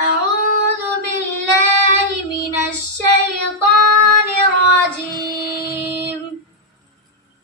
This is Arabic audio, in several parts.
أعوذ بالله من الشيطان الرجيم.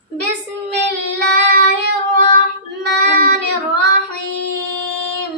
بسم الله الرحمن الرحيم.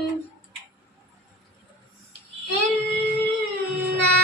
إنا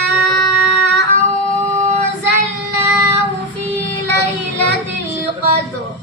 أنزلناه في ليلة القدر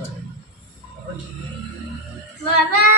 وما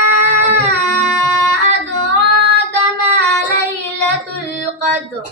أدراك ما ليلة القدر.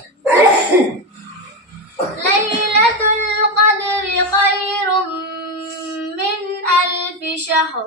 ليلة القدر خير من 1000 شهر.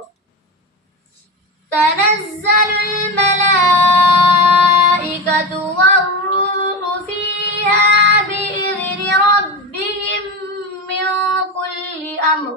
تنزل الملائكة والروح فيها بإذن ربهم من كل أمر.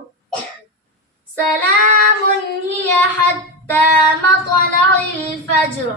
سلام هي حتى مطلع الفجر.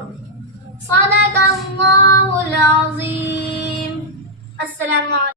صدق الله العظيم. السلام عليكم.